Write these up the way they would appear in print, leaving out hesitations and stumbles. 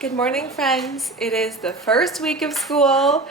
Good morning, friends. It is the first week of school.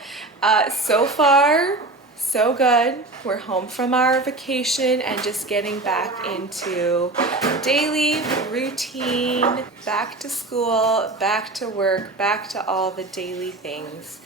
So far, so good. We're home from our vacation and just getting back into daily routine, back to school, back to work, back to all the daily things.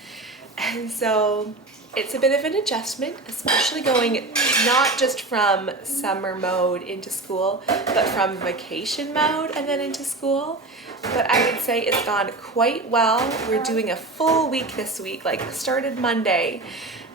And so it's a bit of an adjustment, especially going not just from summer mode into school, but from vacation mode and then into school. But I would say it's gone quite well. We're doing a full week this week, like started Monday.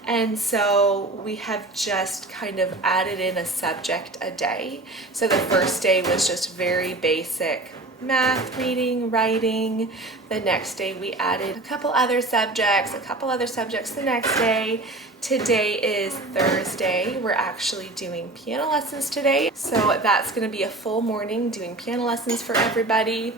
And so we have just kind of added in a subject a day. So the first day was just very basic math, reading, writing. The next day we added a couple other subjects the next day. Today is Thursday. We're actually doing piano lessons today. So that's gonna be a full morning doing piano lessons for everybody.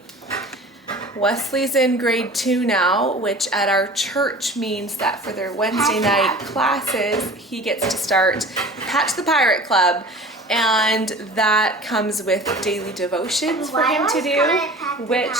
Wesley's in grade 2 now, which at our church means that for their Wednesday night classes, he gets to start Patch the Pirate Club. And that comes with daily devotions for him to do, which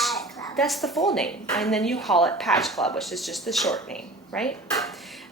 that's the full name. And then you call it Patch Club, which is just the short name, right?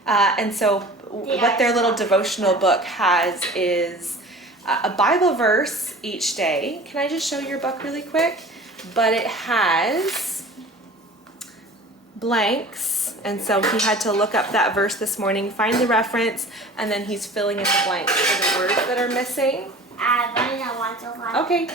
And so what their little devotional book has is a Bible verse each day. Can I just show your book really quick? But it has blanks, and so he had to look up that verse this morning, find the reference, and then he's filling in the blanks for the words that are missing. Okay.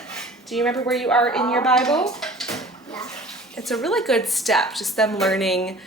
Do you remember where you are in your Bible? Yeah. It's a really good step, just them learning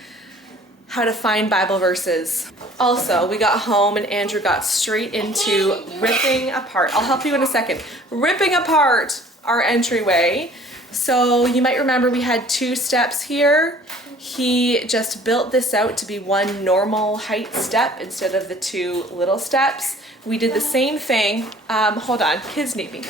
how to find Bible verses. Also, we got home and Andrew got straight into ripping apart. I'll help you in a second. Ripping apart our entryway. So you might remember we had 2 steps here. He just built this out to be one normal height step instead of the 2 little steps. We did the same thing, hold on, kids need me.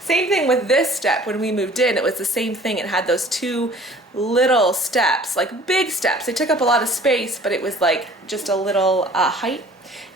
Same thing with this step when we moved in. It was the same thing. It had those 2 little steps, like big steps. They took up a lot of space, but it was like just a little height.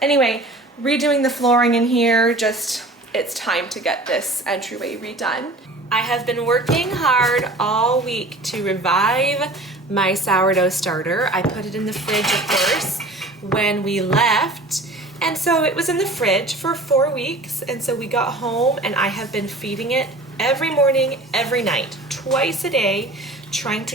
Anyway, redoing the flooring in here, just it's time to get this entryway redone. I have been working hard all week to revive my sourdough starter. I put it in the fridge, of course, when we left. And so it was in the fridge for 4 weeks. And so we got home and I have been feeding it every morning, every night, twice a day, trying to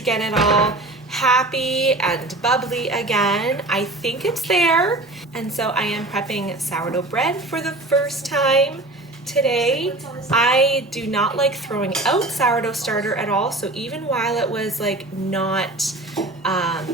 get it all happy and bubbly again. I think it's there. And so I am prepping sourdough bread for the first time today. I do not like throwing out sourdough starter at all, so even while it was like not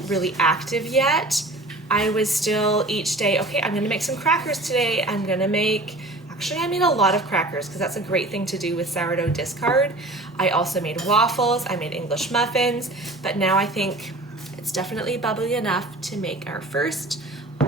really active yet, I was still each day, okay, I'm gonna make some crackers today. I made a lot of crackers because that's a great thing to do with sourdough discard. I also made waffles, I made English muffins, but now I think it's definitely bubbly enough to make our first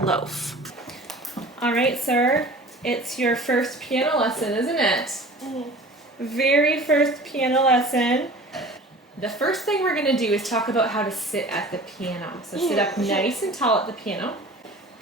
loaf. All right, sir. It's your first piano lesson, isn't it? Mm-hmm. Very first piano lesson. The first thing we're going to do is talk about how to sit at the piano. So sit up nice and tall at the piano.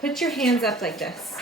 Put your hands up like this.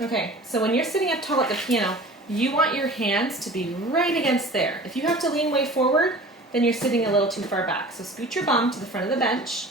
Okay, so when you're sitting up tall at the piano, you want your hands to be right against there. If you have to lean way forward, then you're sitting a little too far back. So scoot your bum to the front of the bench.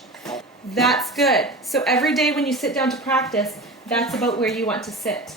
That's good. So every day when you sit down to practice, that's about where you want to sit.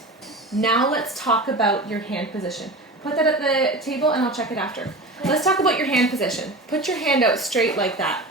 Now let's talk about your hand position. Put that at the table and I'll check it after. Let's talk about your hand position. Put your hand out straight like that.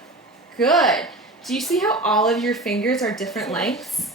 Good. Do you see how all of your fingers are different lengths?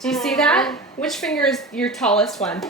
Do you see that? Which finger is your tallest one?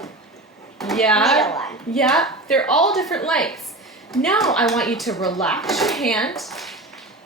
Yeah. Middle one. Yeah, they're all different lengths. Now I want you to relax your hand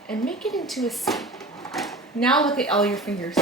and make it into a C. Now look at all your fingers.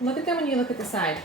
Look at them when you look at the side.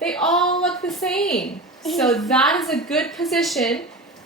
They all look the same. So that is a good position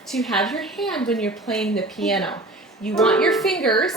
to have your hand when you're playing the piano. You want your fingers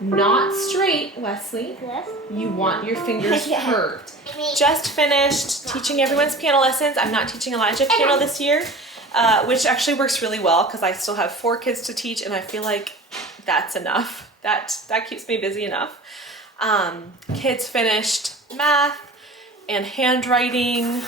not straight, Wesley. You want your fingers curved. Just finished teaching everyone's piano lessons. I'm not teaching Elijah piano this year, which actually works really well because I still have 4 kids to teach and I feel like that's enough. That keeps me busy enough. Kids finished math and handwriting.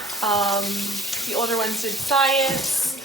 The older ones did science.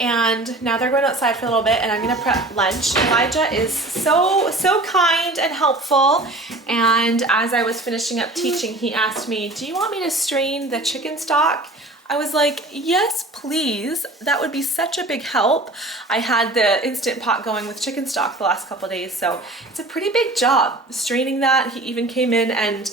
And now they're going outside for a little bit and I'm gonna prep lunch. Elijah is so kind and helpful. And as I was finishing up teaching, he asked me, do you want me to strain the chicken stock? I was like, yes, please. That would be such a big help. I had the Instant Pot going with chicken stock the last couple of days, so it's a pretty big job straining that. He even came in and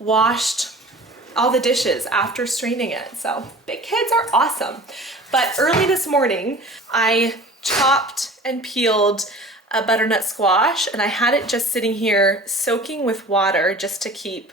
washed all the dishes after straining it. So big kids are awesome. But early this morning, I chopped and peeled a butternut squash, and I had it just sitting here soaking with water just to keep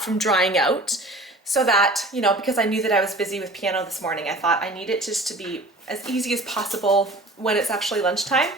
from drying out. So that, you know, because I knew that I was busy with piano this morning, I thought I need it just to be as easy as possible when it's actually lunchtime.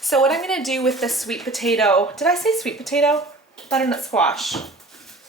So what I'm gonna do with the sweet potato, did I say sweet potato? Butternut squash.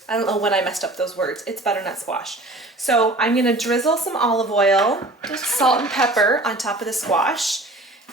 I don't know when I messed up those words. It's butternut squash. So I'm gonna drizzle some olive oil, salt and pepper on top of the squash,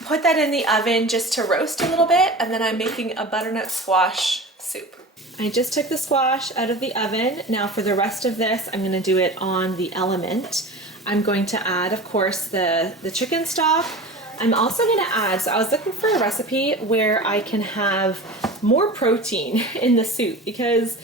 put that in the oven just to roast a little bit, and then I'm making a butternut squash soup. I just took the squash out of the oven. Now for the rest of this, I'm gonna do it on the element. I'm going to add, of course, the chicken stock. I'm also gonna add, so I was looking for a recipe where I can have more protein in the soup because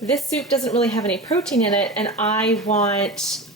this soup doesn't really have any protein in it, and I want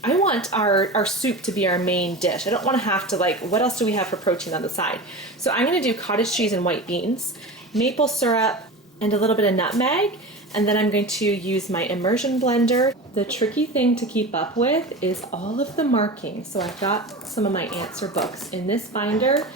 our soup to be our main dish. I don't wanna have to like, what else do we have for protein on the side? So I'm gonna do cottage cheese and white beans, maple syrup, and a little bit of nutmeg, and then I'm going to use my immersion blender. The tricky thing to keep up with is all of the markings. So I've got some of my answer books in this binder.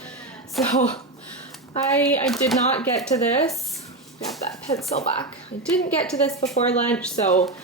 So I did not get to this. Grab that pencil back. I didn't get to this before lunch, so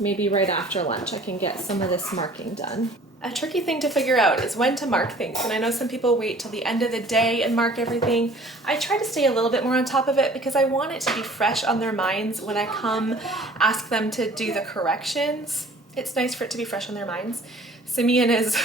maybe right after lunch I can get some of this marking done. A tricky thing to figure out is when to mark things, and I know some people wait till the end of the day and mark everything. I try to stay a little bit more on top of it because I want it to be fresh on their minds when I come ask them to do the corrections. It's nice for it to be fresh on their minds. Simeon is,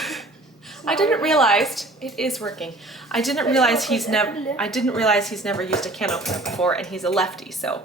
I didn't realize, it is working. I didn't realize he's never used a can opener before, and he's a lefty, so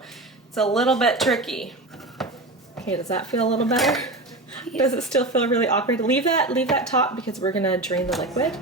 it's a little bit tricky. Okay, does that feel a little better? Does it still feel really awkward? Leave that top because we're gonna drain the liquid.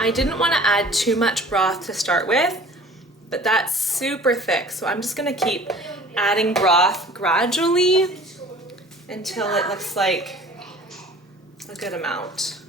I didn't want to add too much broth to start with, but that's super thick, so I'm just gonna keep adding broth gradually until it looks like a good amount.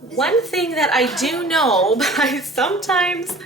One thing that I do know, but I sometimes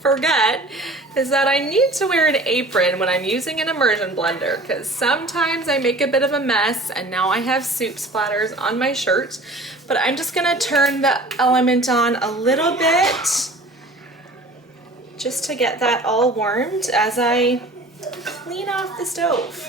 forget, is that I need to wear an apron when I'm using an immersion blender, because sometimes I make a bit of a mess and now I have soup splatters on my shirt. But I'm just gonna turn the element on a little bit just to get that all warmed as I clean off the stove.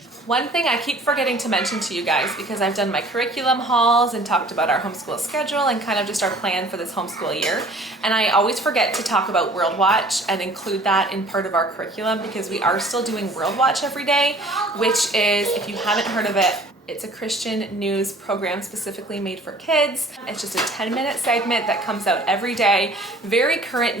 One thing I keep forgetting to mention to you guys, because I've done my curriculum hauls and talked about our homeschool schedule and kind of just our plan for this homeschool year, and I always forget to talk about World Watch and include that in part of our curriculum, because we are still doing World Watch every day, which is, if you haven't heard of it, it's a Christian news program specifically made for kids. It's just a 10-minute segment that comes out every day. Very current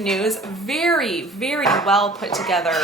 news, very, very well put together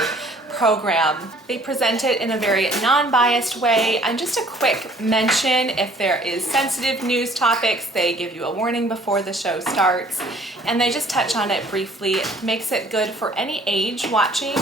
program. They present it in a very non-biased way, and just a quick mention, if there is sensitive news topics, they give you a warning before the show starts, and they just touch on it briefly. It makes it good for any age watching.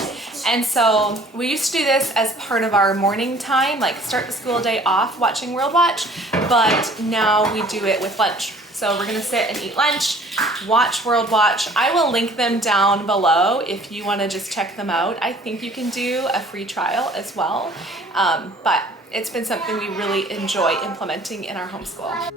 And so we used to do this as part of our morning time, like start the school day off watching World Watch, but now we do it with lunch. So we're gonna sit and eat lunch, watch World Watch. I will link them down below if you wanna just check them out. I think you can do a free trial as well, but it's been something we really enjoy implementing in our homeschool.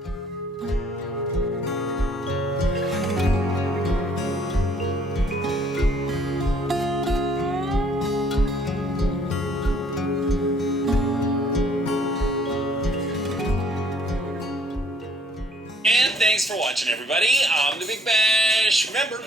Thanks for watching, everybody. I'm the Big Bash. Remember.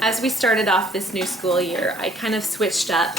As we started off this new school year, I kind of switched up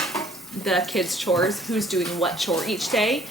the kids' chores, who's doing what chore each day.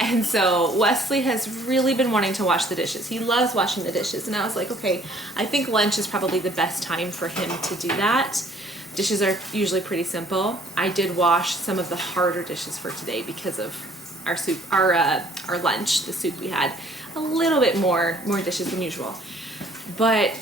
And so Wesley has really been wanting to wash the dishes. He loves washing the dishes. And I was like, okay, I think lunch is probably the best time for him to do that. Dishes are usually pretty simple. I did wash some of the harder dishes for today because of our soup, our lunch, the soup we had. A little bit more dishes than usual. But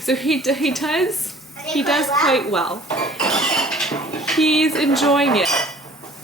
so he does quite well. He's enjoying it.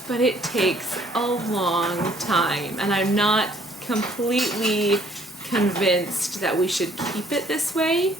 But it takes a long time, and I'm not completely convinced that we should keep it this way.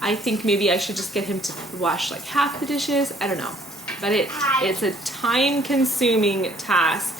I think maybe I should just get him to wash like half the dishes. I don't know. But it's a time-consuming task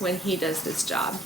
when he does this job.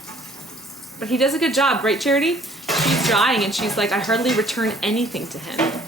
But he does a good job, right, Charity? She's drying, and she's like, I hardly return anything to him.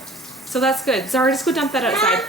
So that's good. Zara, just go dump that outside.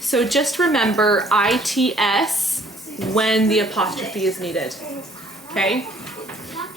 So just remember ITS when the apostrophe is needed, okay?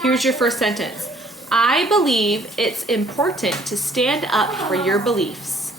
Here's your first sentence. I believe it's important to stand up for your beliefs.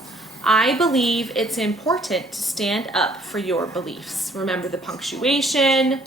I believe it's important to stand up for your beliefs. Remember the punctuation,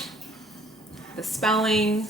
the spelling.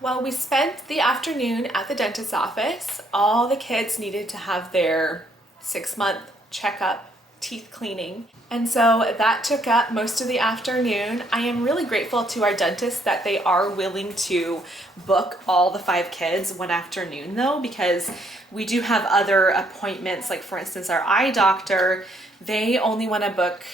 Well, we spent the afternoon at the dentist's office. All the kids needed to have their 6-month checkup, teeth cleaning. And so that took up most of the afternoon. I am really grateful to our dentist that they are willing to book all the 5 kids one afternoon though, because we do have other appointments, like for instance our eye doctor, they only want to book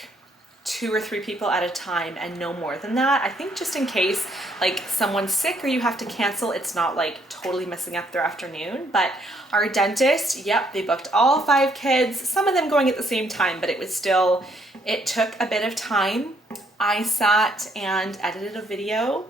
2 or 3 people at a time and no more than that. I think just in case like someone's sick or you have to cancel, it's not like totally messing up their afternoon. But our dentist, yep, they booked all 5 kids, some of them going at the same time, but it took a bit of time. I sat and edited a video,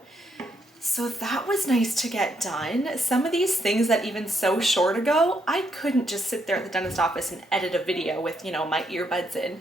so that was nice to get done. Some of these things that even so short ago, I couldn't just sit there at the dentist office and edit a video with, my earbuds in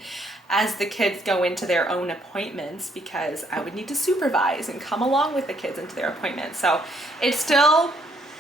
as the kids go into their own appointments, because I would need to supervise and come along with the kids into their appointments. So it still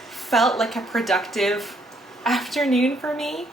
felt like a productive afternoon for me,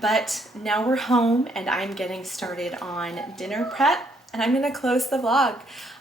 but now we're home and I'm getting started on dinner prep, and I'm gonna close the vlog.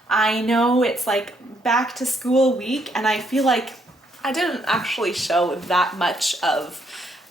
I know it's like back to school week, and I feel like I didn't actually show that much of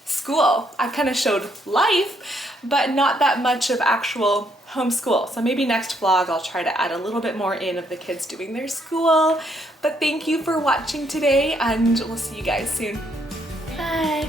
school. I kind of showed life, but not that much of actual homeschool. So maybe next vlog I'll try to add a little bit more in of the kids doing their school. But thank you for watching today, and we'll see you guys soon. Bye.